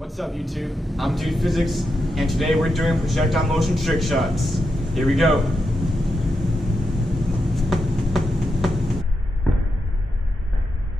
What's up, YouTube? I'm Dude Physics, and today we're doing projectile motion trick shots. Here we go.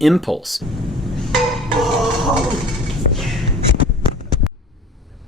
Impulse.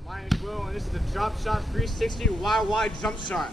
My name is Will, and this is the drop shot 360 YY jump shot.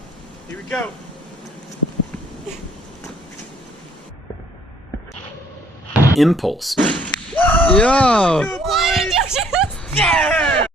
Here we go. Impulse. Yo! What did you just Yeah!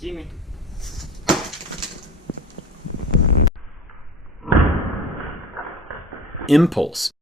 Gimme. Impulse.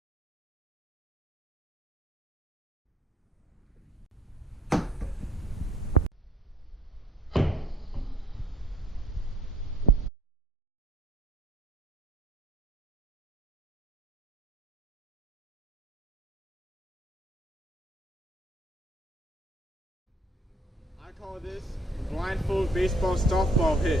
I call this blindfold baseball softball hit.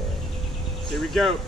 Here we go.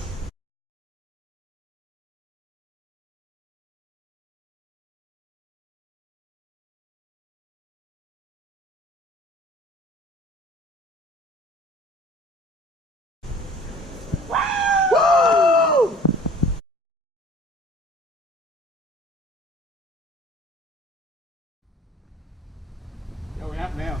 Yo, we have mail.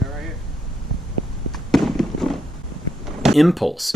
They're right here. Impulse.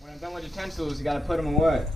When I'm done with utensils, you gotta put them away.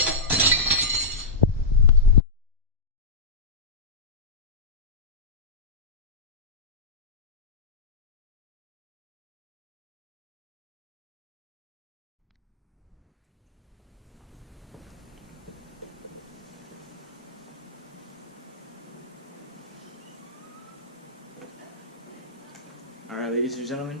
Alright, ladies and gentlemen,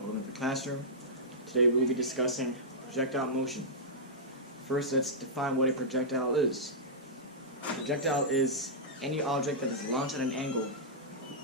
welcome to the classroom. Today we'll be discussing projectile motion. First, let's define what a projectile is. A projectile is any object that is launched at an angle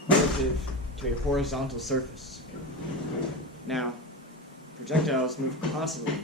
relative to a horizontal surface. Now, projectiles move constantly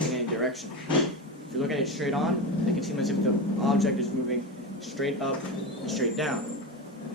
in any direction. If you look at it straight on, it can seem as if the object is moving straight up and straight down.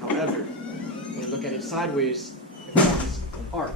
However, when you look at it sideways, it forms an arc,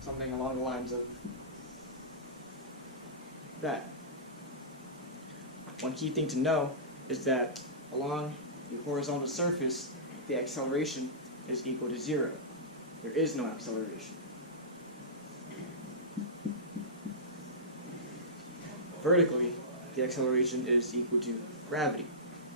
something along the lines of that. One key thing to know is that along the horizontal surface, the acceleration is equal to 0. There is no acceleration. Vertically, the acceleration is equal to gravity,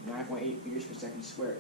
9.8 meters per second squared.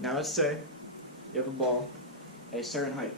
Now let's say you have a ball at a certain height.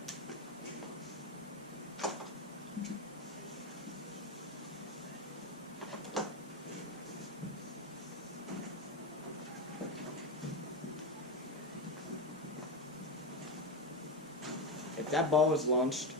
If that ball is launched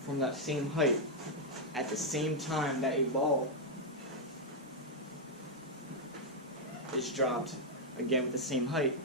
from that same height at the same time that a ball is dropped again with the same height,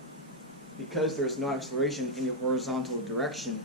because there is no acceleration in the horizontal direction,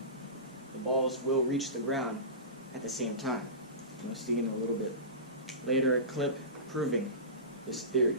the balls will reach the ground at the same time. We'll see in a little bit later a clip proving this theory.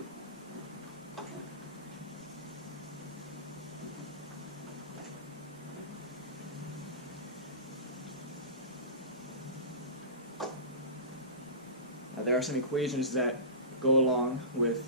Now, there are some equations that go along with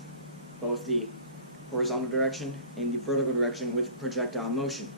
both the horizontal direction and the vertical direction with projectile motion.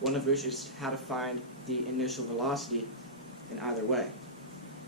one of which is how to find the initial velocity in either way.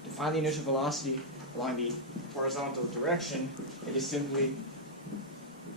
To find the initial velocity along the horizontal direction, it is simply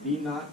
v naught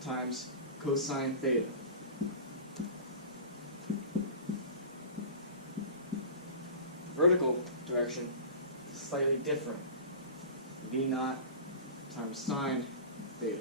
times cosine theta. Vertical direction is slightly different. V naught times sine theta.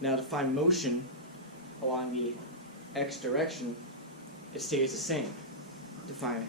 Now to find motion along the x direction, it stays the same. To find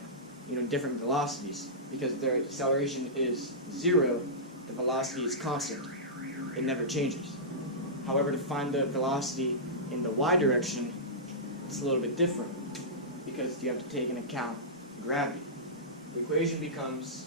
different velocities, because their acceleration is 0, the velocity is constant. It never changes. However, to find the velocity in the y direction, it's a little bit different, because you have to take into account gravity. The equation becomes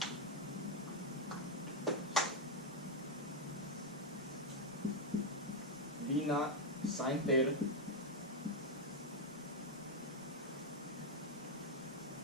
v naught sine theta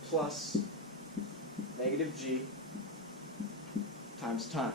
plus negative g times time.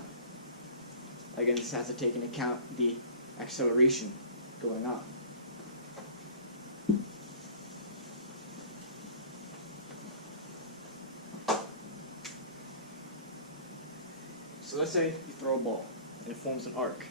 Again, this has to take into account the acceleration going on. So let's say you throw a ball and it forms an arc.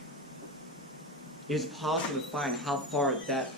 It is possible to find how far that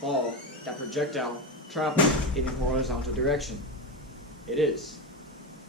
ball, that projectile, travels in the horizontal direction. It is.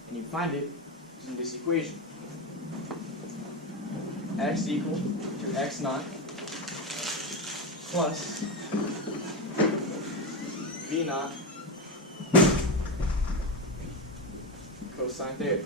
And you find it using this equation. X equal to x naught plus v naught cosine theta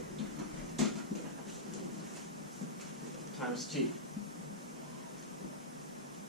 times t.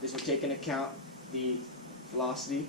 This will take into account the velocity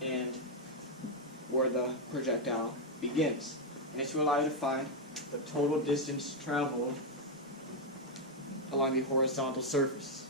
and where the projectile begins. And this will allow you to find the total distance traveled along the horizontal surface.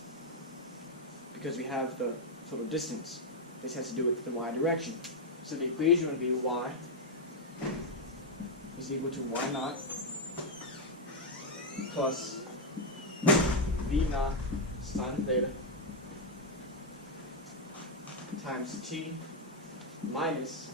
Because we have the total distance, this has to do with the y direction. So the equation would be y is equal to y naught plus v naught sine theta times t minus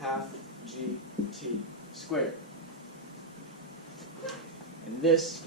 half gt squared. And this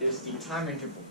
is the time interval.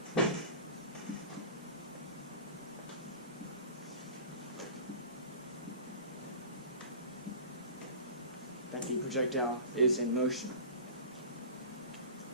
That the projectile is in motion.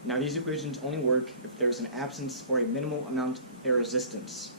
Now these equations only work if there is an absence or a minimal amount of air resistance.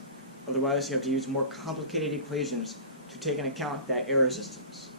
Otherwise you have to use more complicated equations to take into account that air resistance.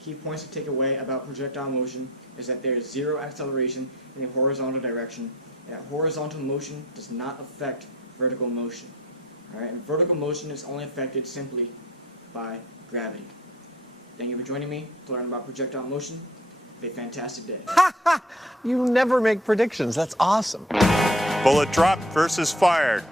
Key points to take away about projectile motion is that there is zero acceleration in the horizontal direction, and that horizontal motion does not affect vertical motion. Alright, and vertical motion is only affected simply by gravity. Thank you for joining me to learn about projectile motion. Have a fantastic day. You never make predictions. That's awesome. Bullet dropped versus fired.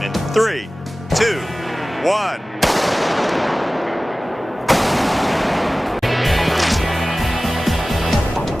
In 3, 2, 1.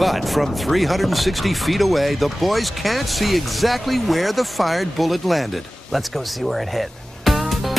But from 360 feet away, the boys can't see exactly where the fired bullet landed. Let's go see where it hit.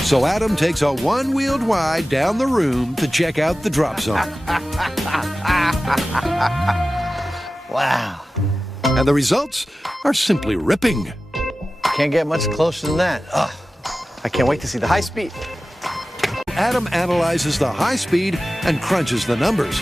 So Adam takes a one-wheeled ride down the room to check out the drop zone. Wow. And the results are simply ripping. Can't get much closer than that. Ugh. I can't wait to see the high speed. Adam analyzes the high speed and crunches the numbers.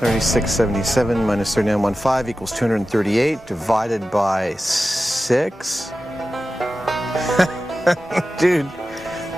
3677 minus 3915 equals 238 divided by 6. Dude,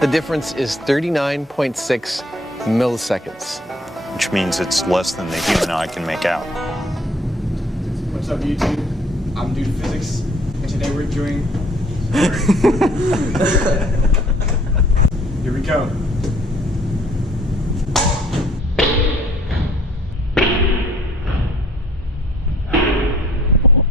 the difference is 39.6 milliseconds. Which means it's less than the human eye can make out. What's up, YouTube? I'm Dude Physics, and today we're doing... Here we go.